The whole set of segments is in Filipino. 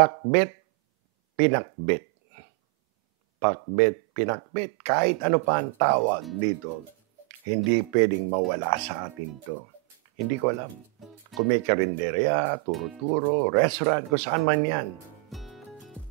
Pakbet, pinakbet. Pakbet, pinakbet. Kahit ano pa ang tawag dito, hindi pwedeng mawala sa atin to. Hindi ko alam. Kung may karinderya, turo-turo, restaurant, kung saan man yan,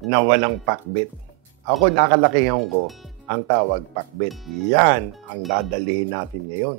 na walang pakbet. Ako, nakalakihan ko, ang tawag pakbet. Yan ang dadalihin natin ngayon.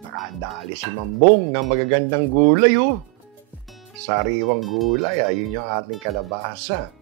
Nakadali si Mambong ng magagandang gulay, oh. Sariwang gulay, ayun yung ating kalabasa.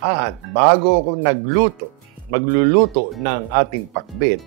At bago ako magluluto ng ating pakbet,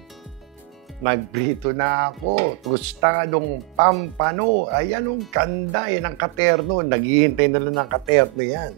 nagprito na ako, tostadong pampano. Ayan ang kanday ng katerno. Naghihintay na lang ng katerno yan.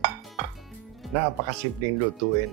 Napakasimpleng lutuin.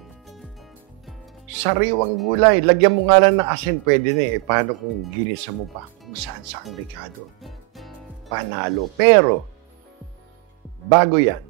Sariwang gulay. Lagyan mo nga lang ng asin, pwede na eh. Paano kung ginisa mo pa? Kung saan-saan Ricardo. Panalo. Pero, bago yan,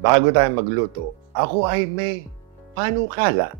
bago tayo magluto, ako ay may panukala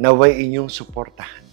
naway inyong suportahan.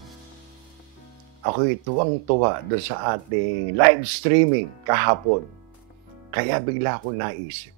Ako'y tuwang-tuwa doon sa ating live streaming kahapon. Kaya bigla ako naisip,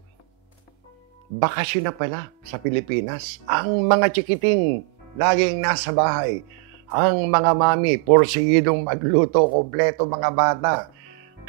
bakasyon na pala sa Pilipinas. Ang mga chikiting laging nasa bahay. Ang mga mami, porsigidong magluto, kompleto mga bata.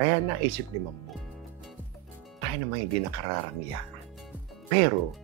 Kaya naisip ni Mambo, tayo naman hindi nakararangya. Pero,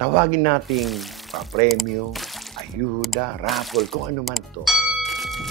tawagin nating papremyo, ayuda, raffle, kung ano man to.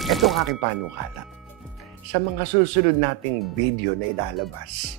Ito ang aking panukala. Sa mga susunod nating video na ilalabas,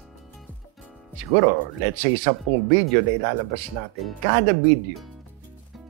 siguro, let's say 10 video na ilalabas natin, kada video,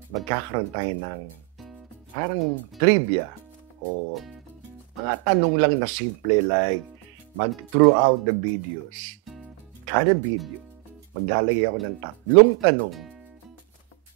magkakaroon tayo ng parang trivia o mga tanong lang na simple like throughout the videos. Kada video, maglalagay ako ng 3 tanong.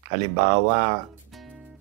Halimbawa,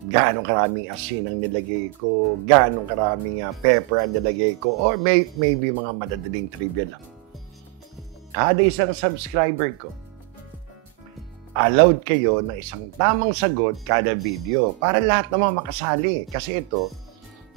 gaano karaming asin ang nilagay ko, gaano karaming pepper ang nilagay ko, or maybe mga madadaling trivia lang. Kada isang subscriber ko, allowed kayo na isang tamang sagot kada video para lahat naman makasali. Kasi ito,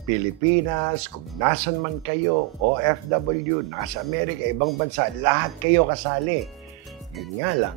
Pilipinas, kung nasan man kayo, OFW, nasa Amerika, ibang bansa, lahat kayo kasali. Yun nga lang,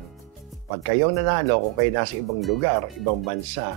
pag kayong nanalo, kung kayo nasa ibang lugar, ibang bansa,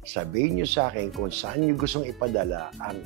sabihin nyo sa akin kung saan nyo gustong ipadala ang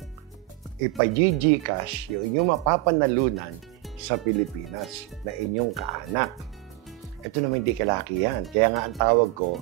ipa-GCash, yung inyong mapapanalunan sa Pilipinas na inyong kaanak. Ito naman hindi kalaki yan. Kaya nga ang tawag ko,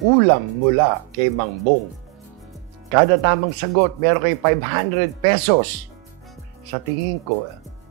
ulam mula kay Mangbong. Kada tamang sagot, meron kayo 500 pesos. Sa tingin ko,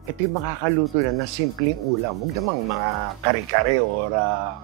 ito yung makakaluto na simpleng ulam. Huwag namang mga kare-kare or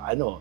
ano.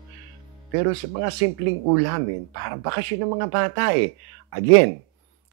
Pero sa mga simpleng ulamin, para bakasyon ng mga bata eh. Again,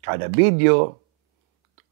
kada video,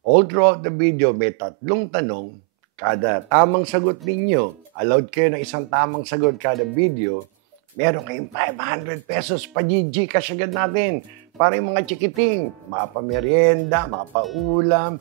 all throughout the video, may 3 tanong. Kada tamang sagot ninyo, allowed kayo ng isang tamang sagot kada video, meron kayong 500 pesos pa-GCash agad natin. Para yung mga chikiting, mapamerienda, mapaulam.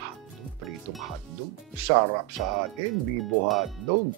Hotdog, pritong hotdog. Sarap sa atin, Bibo hotdog.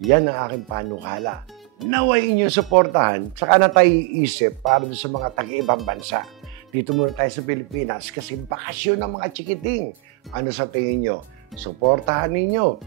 Yan ang aking panukala. Naway inyong suportahan, saka na tayo iisip para sa mga taga-ibang bansa. Dito muna tayo sa Pilipinas kasi bakasyon ng mga chikiting. Ano sa tingin nyo? Suportahan ninyo.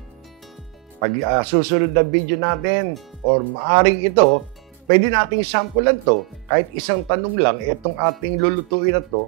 Pag susunod na video natin or maaring ito, pwede nating sampulan to. Kahit isang tanong lang, itong ating lulutuin na to,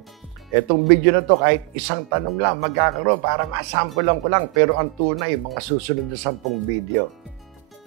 itong video na to, kahit isang tanong lang, magkakaroon para masampulan ko lang. Pero ang tunay, mga susunod na 10 video.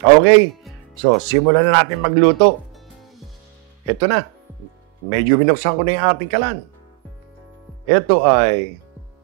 Okay? So, simulan na natin magluto. Ito na. Medyo binuksan ko na yung ating kalan. Ito ay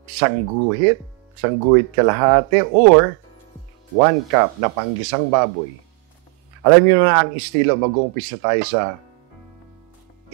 sangguhit kalahati, or 1 cup na panggisang baboy. Alam niyo na ang estilo, mag-uumpisa tayo sa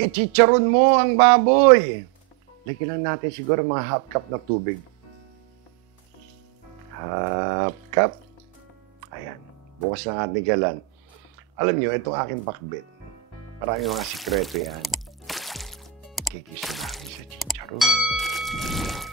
ichicharon mo ang baboy. Lagyan lang natin siguro mga 1/2 cup na tubig. 1/2 cup. Ayan. Bukas na ating galan. Alam niyo, itong aking pakbet, maraming mga sikreto yan. Kikisa natin sa chicharon.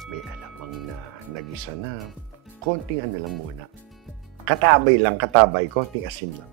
May alamang na nagisa na. Konting ano lang muna. Katabay, konting asin lang.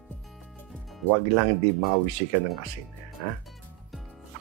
Huwag lang di mawisikan ng asin. Ha?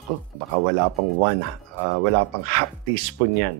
Ako, baka wala pang 1/2 teaspoon yan.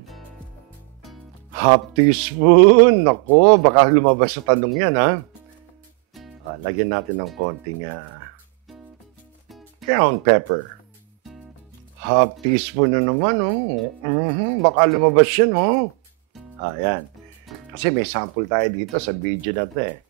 1/2 teaspoon? Ako, baka lumabas sa tanong yan, ha? Lagyan natin ng konting Ground pepper. Half teaspoon na naman, oh. Baka lumabas yan, oh. Ayan. Kasi may sample tayo dito sa video na to, eh.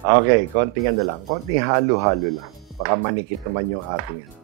Okay, konting ano lang. Konting halo-halo lang. Baka manikit naman yung ating ano.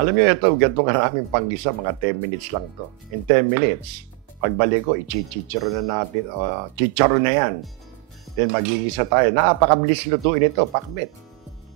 Alam niyo ito, ganito karaming panggisa, mga 10 minutes lang to. In 10 minutes, pagbalik ko, ichichiro na natin. Chicharo na yan. Then magigisa tayo. Napakabilis lutuin ito, pakbet.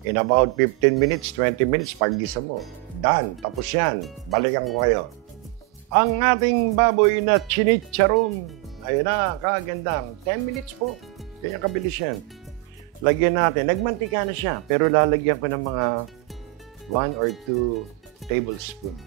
In about 15 minutes, 20 minutes, paggisa mo. Done. Tapos yan. Balikan ko kayo. Ang ating baboy na chinicharon. Ayun na, kagandang. 10 minutes po. Kaya kabilis yan. Lagyan natin. Nagmantika na siya. Pero lalagyan ko ng mga 1 or 2 tablespoon.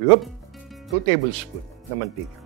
Yup. 2 tablespoon na mantika.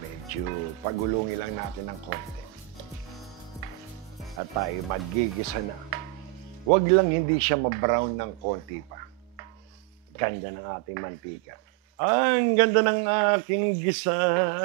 Medyo pagulungin lang natin ng konti. At tayo magigisa na. Huwag lang hindi siya ma-brown ng konti pa. Ganda ng ating mantika. Ang ganda ng aking gisa.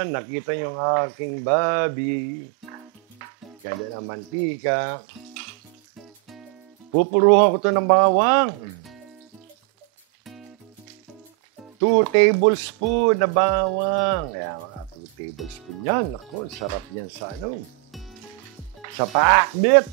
Nakita niyo ang aking babi. Ganda ng mantika. Pupuruhan ko ito ng bawang. 2 tablespoon na bawang. Kaya mga 2 tablespoon yan. Ako, sarap yan sa ano. Sa pakbit.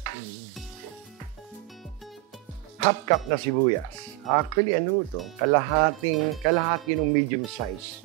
Half cup na sibuyas. Actually, ano ito? Kalahati ng medium size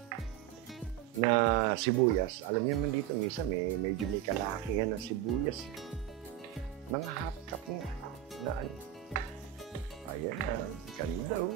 na sibuyas. Alam niyo naman dito, minsan medyo may kalakihan na sibuyas. Mga half cup na ano. Ayan na. Ganda, oh.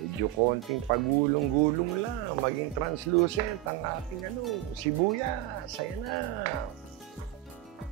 Medyo konting pagulong-gulong lang. Maging translucent ang ating ano, sibuyas. Ayan na.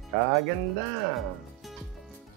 Kaganda.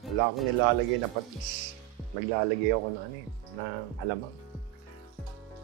Wala akong nilalagay na patis. Maglalagay ako na ano na alamang.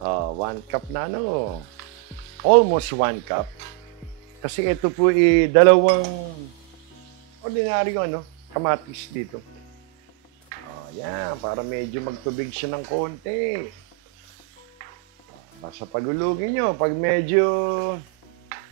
1 cup na ano. Almost 1 cup. Kasi ito po dalawang ordinaryo ano, kamatis dito. Yan. Para medyo magtubig siya ng konti. Basta pagulugin nyo. Pag medyo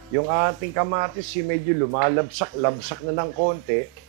yung ating kamatis medyo lumalabsak na ng konti,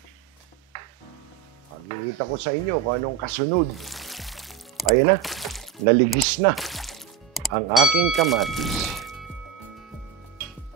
makikita ko sa inyo kung anong kasunod. Ayun na. Naligis na ang aking kamatis.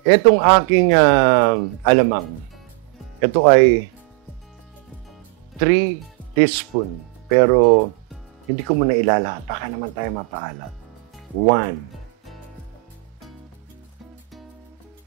Itong aking alamang, ito ay 3 teaspoon. Pero hindi ko muna ilalahat. Baka naman tayo mapaalat. 1.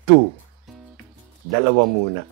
2. Dalawa muna.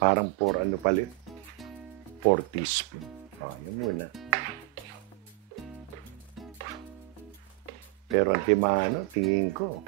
Parang 4 ano palit? 4 teaspoon. Yan muna. Pero ang timano, tingin ko,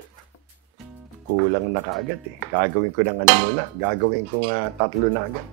kulang na kaagad eh. Gagawin ko ng ano muna. Gagawin ko 3 na agad.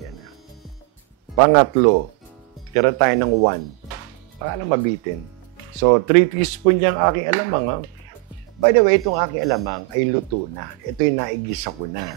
Ayan na. Pangatlo, tira tayo ng 1. Baka lang mabitin. So, 3 teaspoon yung aking alamang. Ha? By the way, itong aking alamang ay luto na. Ito yung naigisa ko na.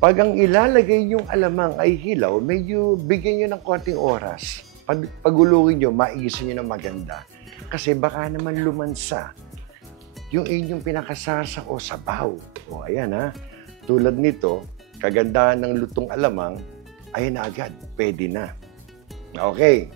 Pag ang ilalagay yung alamang ay hilaw, medyo bigyan nyo ng konting oras. Pagulungin nyo, maigisa nyo ng maganda. Kasi baka naman lumansa yung inyong pinakasasa o sabaw. O, ayan ha. Tulad nito, kagandahan ng lutong alamang, ayan na agad. Pwede na. Okay.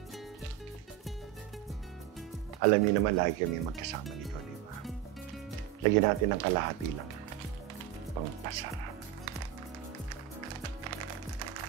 Alam niyo naman, lagi kami magkasama nito, di ba? Lagyan natin ng kalahati lang. Pangpasarap.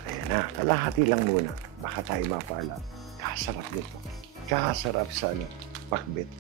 Ayan na, kalahati lang muna. Baka tayo mapala. Kasarap nito. Kasarap sa pakbet.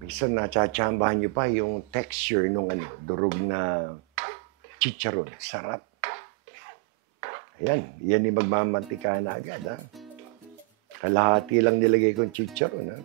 Minsan nachachambahan niyo pa yung texture ng durog na chicharon. Sarap. Ayan, yan yung magmamantika na agad, ha? Kalahati lang nilagay kong chicharon, ha?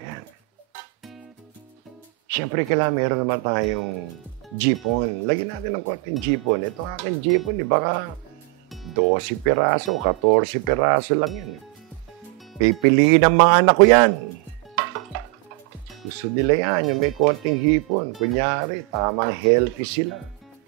Ayan. Siyempre, kailangan meron naman tayong jipon. Lagyan natin ng konting jipon. Ito aking jipon, baka 12 piraso, 14 piraso lang yan. Pipiliin ng mga anak ko yan. Gusto nila yan, yung may konting hipon. Kunyari, tamang healthy sila.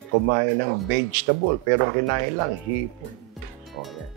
Kumain ng vegetable, pero kinain lang hipon. O, yan.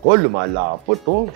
Ko, lumalapot, oh.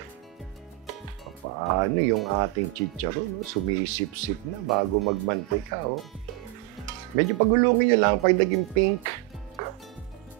Paano yung ating chicharon? No? Sumisip-sip na bago magmantika. Oh. Medyo pagulungin nyo lang. Pag naging pink,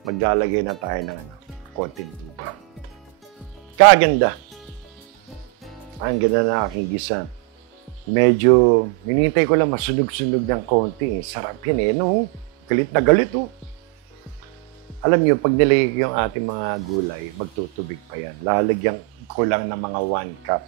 maglalagay na tayo ng konting tubig. Kaganda. Ang ganda na aking gisa. Medyo, hinihintay ko lang masunog-sunog ng konti. Sarap yan eh, no? Galit na galit, oh. Alam niyo, pag nilagay yung ating mga gulay, magtutubig pa yan. Lalagyan ko lang ng mga 1 cup.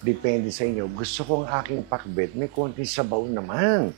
Depende sa inyo. Gusto ko ang aking pakbet, may konting sabaw naman.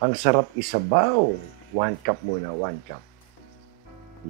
Ang sarap isabaw. 1 cup muna, 1 cup.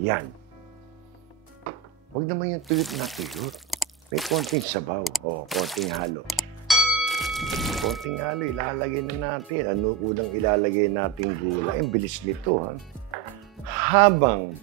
Yan. Huwag naman yung tuyot na tuyot. May konting sabaw. O, konting halo. Konting halo, ilalagay na natin. Ano unang ilalagay nating gulay? Ang bilis nito, ha? Habang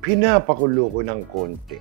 pinapakulo ko ng konti.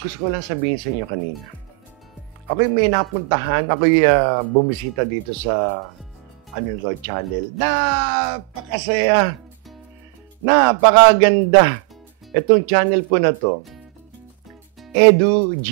Gusto ko lang sabihin sa inyo kanina. Ako'y may napuntahan. Ako'y bumisita dito sa channel. Napakasaya. Napakaganda. Itong channel po na to, Edu G.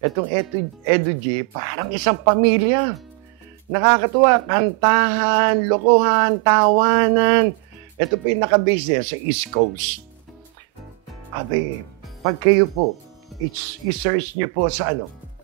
Itong Edu G, parang isang pamilya. Nakakatuwa. Kantahan, lokohan, tawanan. Ito po yung nakabase sa East Coast. Abe, pag kayo po, i-search nyo po sa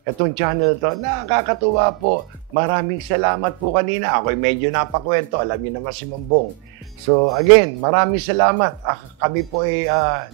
itong channel to, nakakatuwa po. Maraming salamat po kanina. Ako'y medyo napakwento. Alam niyo naman si Mambong. So again, maraming salamat. Kami po ay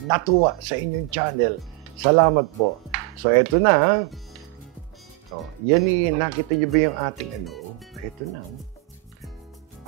natuwa sa inyong channel. Salamat po. So eto na. So, yan nakita niyo ba yung ating Eto na.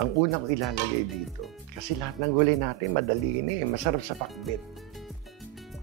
Ang una ko ilalagay dito. Kasi lahat ng gulay natin, madali na eh. Masarap sa pakbet.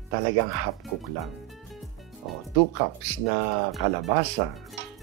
Talagang half cook lang. 2 cups na kalabasa.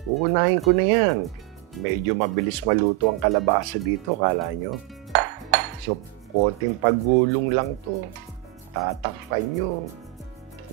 Uunahin ko na yan. Medyo mabilis maluto ang kalabasa dito, kala nyo. So, konting paggulong lang to. Tatakpan nyo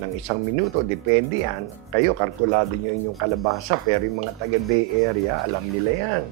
ng 1 minuto. Depende yan. Kayo, kalkulado nyo inyong kalabasa. Pero yung mga taga Bay Area, alam nila yan.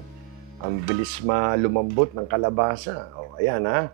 Ang bilis lumambot ng kalabasa. Ayan ha.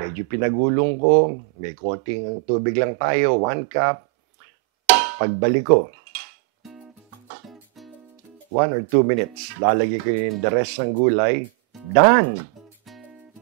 Medyo pinagulong ko. May konting tubig lang tayo. 1 cup. Pagbalik ko, 1 or 2 minutes. Lalagay ko yung the rest ng gulay. Done!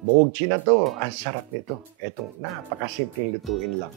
Bogchi na to. Ang sarap nito. Etong napakasimpleng lutuin lang.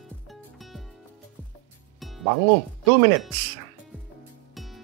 Bango. 2 minutes.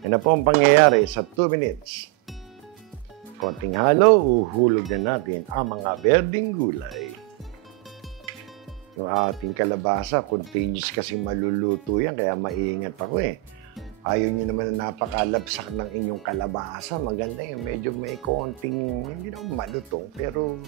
Yan na po ang pangyayari sa 2 minutes. Konting halo, uhulog na natin ang mga berdeng gulay. Yung ating kalabasa, continuous kasi maluluto yan, kaya maingat ako eh. Ayaw nyo naman na napakalapsak ng inyong kalabasa. Maganda yun, medyo may konting, hindi naman malutong, pero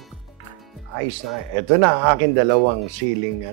ayos na. Ito na ang aking 2 siling,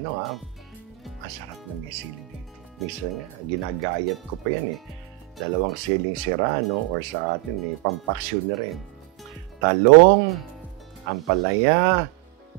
masarap na may sili dito. Minsan nga, ginagayat ko pa yan eh. 2 siling serrano, or sa atin eh, pampaksyon na rin. Talong, ampalaya,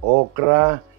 okra.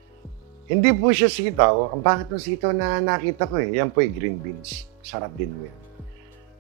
Hindi po siya sitaw. Ang bakit ng sitaw na nakita ko eh. Yan po green beans. Sarap din mo yan.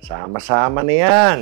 Sama-sama na yan.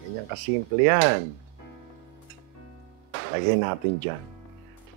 Ganyan kasimple yan. Lagyan natin dyan.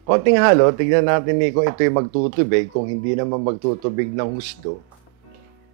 Konting halo, tignan natin kung ito'y magtutubig. Kung hindi naman magtutubig ng husdo,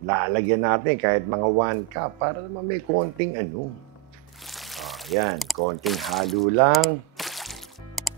lalagyan natin kahit mga 1 cup para naman may konting Yan, konting halo lang.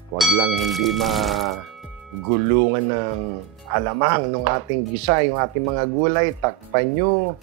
Huwag lang hindi magulungan ng alamang ng ating gisa, yung ating mga gulay. Takpan nyo.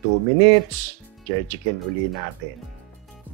2 minutes. Chicken uli natin.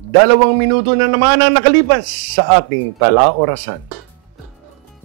2 minuto na naman ang nakalipas sa ating palaorasan.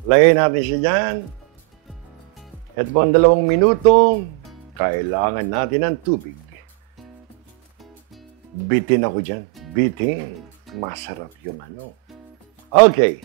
Lagay natin siya dyan. Ito po ang 2 minuto. Kailangan natin ng tubig. Bitin ako dyan. Bitin. Masarap yung Okay.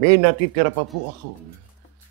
May natitira pa po ako.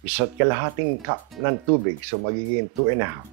1.5 cup ng tubig. So, magiging 2.5.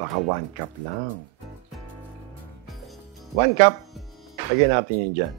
Baka 1 cup lang. 1 cup. Lagyan natin yun dyan.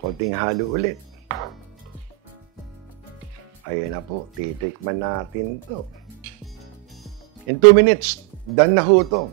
Konting halo ulit. Ayan na po. Titikman natin to. In 2 minutes, done na ho to.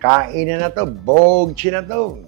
Kain na to. Bogchi na to.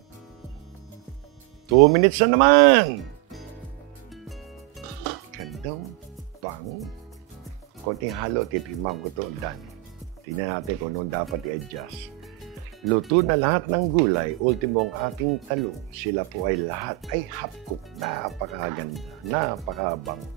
2 minutes na naman. Gandang bango. Konting halo, titikman ko to. Done. Tingnan natin kung anong dapat i-adjust. Luto na lahat ng gulay, ultimo ang ating talong. Sila po ay lahat ay half-cook. Napakaganda, napakabango.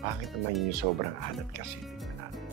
Bakit naman yung sobrang alat kasi? Tingnan natin.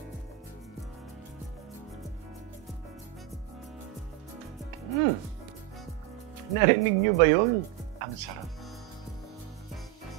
Narinig nyo ba yun? Ang sarap.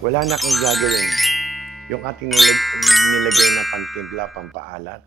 Wala na kang gagawin. Yung ating nilagay na pantimpla, pampaalat,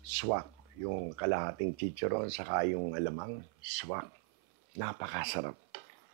swak. Yung kalahating chicharon, saka yung alamang, swak. Napakasarap.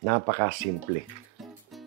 Napakasimple.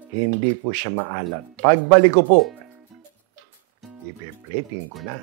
Hindi po siya maalat. Pagbalik ko po, ipe-plating ko na.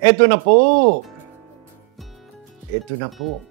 Ito na po. Ito na po.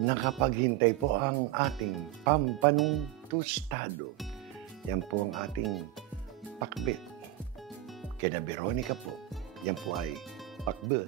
Nakapaghintay po ang ating pampanong tostado. Yan po ang ating pakbet. Kina Veronica po. Yan po ay pakbet.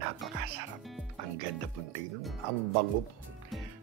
Napakasarap. Ang ganda po tingnan. Ang bango po.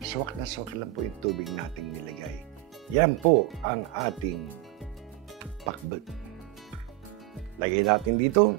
Suwak na suwak lang po yung tubig nating nilagay. Yan po ang ating pakbet. Lagay natin dito.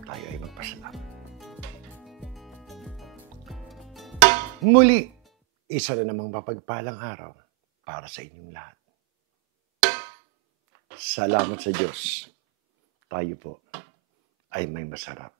Tayo ay magpasalamat. Muli, isa na namang mapagpalang araw para sa inyong lahat. Salamat sa Diyos. Tayo po ay may masarap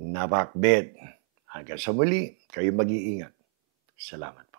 na pakbet. Hanggang sa muli, kayo mag-iingat. Salamat.